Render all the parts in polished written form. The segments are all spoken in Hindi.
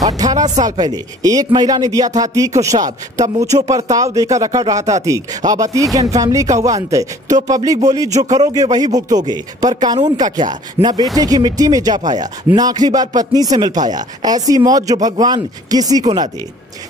18 साल पहले एक महिला ने दिया था अतीक को श्राप, तब मूंछों पर ताव देकर रखड़ रहा था अतीक। अब अतीक एंड फैमिली का हुआ अंत। तो पब्लिक बोली जो करोगे वही भुगतोगे, पर कानून का क्या? न बेटे की मिट्टी में जा पाया, न आखिरी बार पत्नी से मिल पाया। ऐसी मौत जो भगवान किसी को ना दे।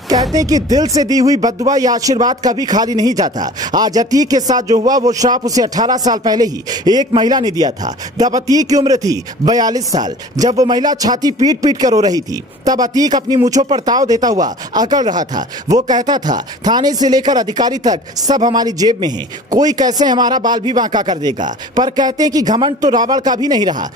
कहते हैं कि दिल से दी हुई बद्दुआ या आशीर्वाद कभी खाली नहीं जाता। आज अतीक के साथ जो हुआ वो श्राप उसे 18 साल पहले ही एक महिला ने दिया था। तब अतीक की उम्र थी 42 साल। जब वो महिला छाती पीट पीट कर रो रही थी, तब अतीक अपनी मूंछों पर ताव देता हुआ अकड़ रहा था। वो कहता था, थाने से लेकर अधिकारी तक सब हमारी जेब में है, कोई कैसे हमारा बाल भी बांका कर देगा। पर कहते हैं कि घमंड तो रावण का भी नहीं रहा,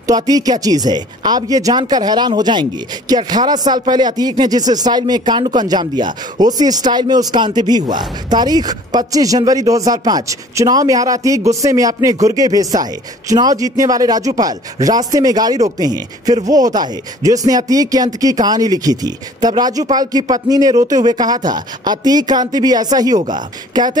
तो अतीक क्या चीज है? आप ये जानकर हैरान हो जाएंगे कि 18 साल पहले अतीक ने जिस स्टाइल में कांड को अंजाम दिया, उसी स्टाइल में उसका अंत भी हुआ। तारीख 25 जनवरी 2005। चुनाव में हारा अतीक गुस्से में अपने घुर्गे भेजता है। चुनाव जीतने वाले राजूपाल रास्ते में गाड़ी रोकते हैं। फिर वो होता है जिसने अतीक के अंत की कहानी लिखी थी। तब राजूपाल की पत्नी ने रोते हुए कहा था, अतीक का अंत भी ऐसा ही होगा। कहते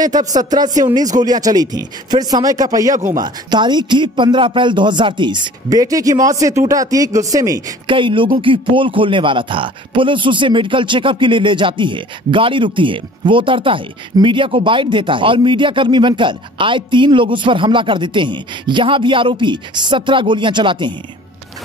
हैं तब 17 से 19 गोलियां चली थी। फिर समय का पहिया घूमा। तारीख थी 15 अप्रैल 2030। बेटे की मौत से टूटा अतीक गुस्से में कई लोगों की पोल खोलने वाला था। पुलिस उसे मेडिकल चेकअप के लिए ले जाती है। गाड़ी रुकती है, वो उतरता है, मीडिया को बाइट देता है और मीडिया कर्मी बनकर आए 3 लोग उस पर हमला कर देते हैं। यहाँ भी आरोपी 17 गोलियां चलाते हैं।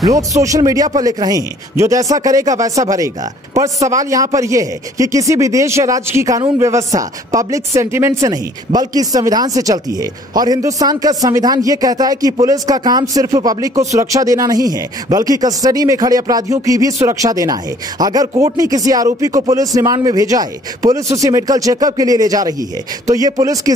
लोग सोशल मीडिया पर लिख रहे हैं जो जैसा करेगा वैसा भरेगा, पर सवाल यहाँ पर यह है कि किसी भी देश या राज्य की कानून व्यवस्था पब्लिक सेंटिमेंट से नहीं बल्कि संविधान से चलती है। और हिंदुस्तान का संविधान ये कहता है कि पुलिस का काम सिर्फ पब्लिक को सुरक्षा देना नहीं है, बल्कि कस्टडी में खड़े अपराधियों की भी सुरक्षा देना है। अगर कोर्ट ने किसी आरोपी को पुलिस रिमांड में भेजा है, पुलिस उसे मेडिकल चेकअप के लिए ले जा रही है, तो ये पुलिस की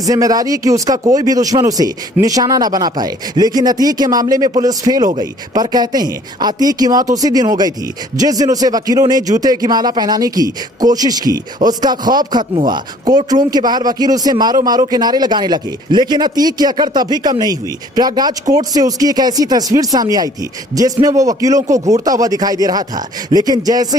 जिम्मेदारी है कि उसका कोई भी दुश्मन उसे निशाना न बना पाए। लेकिन अतीक के मामले में पुलिस फेल हो गई। पर कहते हैं अतीक की मौत उसी दिन हो गई थी जिस दिन उसे वकीलों ने जूते की माला पहनाने की कोशिश की। उसका खौफ खत्म हुआ। कोर्ट रूम के बाहर वकील उसे मारो मारो के नारे लगाने लगे। लेकिन अतीक की अकड़ तब भी कम नहीं हुई। प्रयागराज कोर्ट से उसकी एक ऐसी तस्वीर सामने आई थी जिसमें वो वकीलों को घूरता हुआ दिखाई दे रहा था। लेकिन जैसे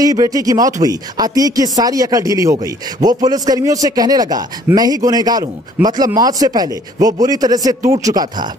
ही बेटी की मौत हुई, अतीक की सारी अकड़ ढीली हो गई। वो पुलिसकर्मियों से कहने लगा, मैं ही गुनहगार हूँ। मतलब मौत से पहले वो बुरी तरह से टूट चुका था।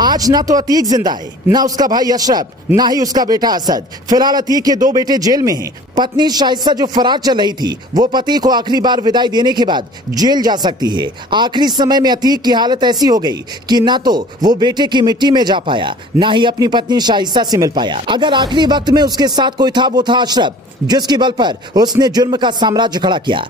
आज ना तो अतीक जिंदा है, ना उसका भाई अशरफ, ना ही उसका बेटा असद। फिलहाल अतीक के 2 बेटे जेल में हैं। पत्नी शाइस्ता जो फरार चल रही थी, वो पति को आखिरी बार विदाई देने के बाद जेल जा सकती है। आखिरी समय में अतीक की हालत ऐसी हो गई कि ना तो वो बेटे की मिट्टी में जा पाया, ना ही अपनी पत्नी शाइस्ता से मिल पाया। अगर आखिरी वक्त में उसके साथ कोई था, वो था अशरफ, जिसकी बल पर उसने जुर्म का साम्राज्य खड़ा किया,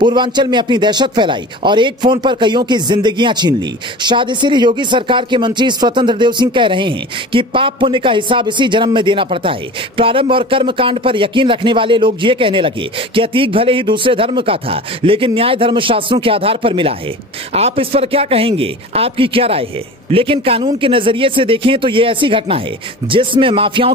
पूर्वांचल में अपनी दहशत फैलाई और एक फोन पर कईयों की जिंदगियां छीन ली। शायद इसीलिए योगी सरकार के मंत्री स्वतंत्र देव सिंह कह रहे हैं कि पाप पुण्य का हिसाब इसी जन्म में देना पड़ता है। प्रारंभ और कर्म कांड पर यकीन रखने वाले लोग ये कहने लगे कि अतीक भले ही दूसरे धर्म का था, लेकिन न्याय धर्म शास्त्रों के आधार पर मिला है। आप इस पर क्या कहेंगे? आपकी क्या राय है? लेकिन कानून के नजरिए से देखें तो ये ऐसी घटना है जिसमें माफियाओं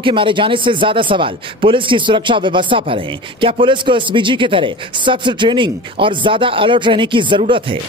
के मारे जाने से ज्यादा सवाल पुलिस की सुरक्षा व्यवस्था पर है। क्या पुलिस को एसपीजी की तरह सख्त ट्रेनिंग और ज्यादा अलर्ट रहने की जरूरत है?